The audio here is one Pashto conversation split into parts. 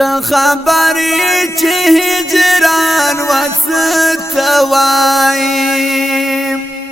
خبرې چې هجران وستوای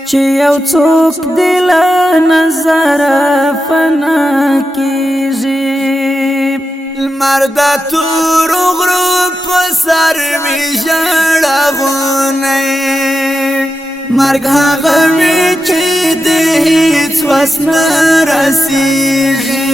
چې یو څوک دل نظر فنا کیږي مرد تور غرو په سر می ژړغونې مرګ هغه وی چې د هیڅ وس نه رسیږي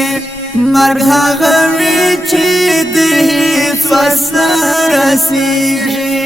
مرګ هغه وی چې د هیڅ وس نه رسیږي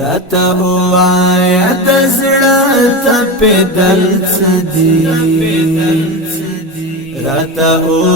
راته وایا د زړه ته پیدل څه دي راته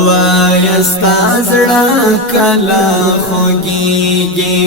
وایا ستا زړه کله خوږیږي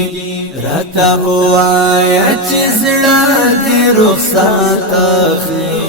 راته وایا چې زړه دې رخصت اخلي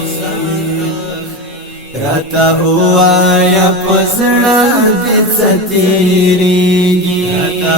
راته وایا په زړه دې څه تېرېږي راته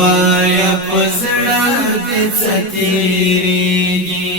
وایا په زړه دې څه تېرېږي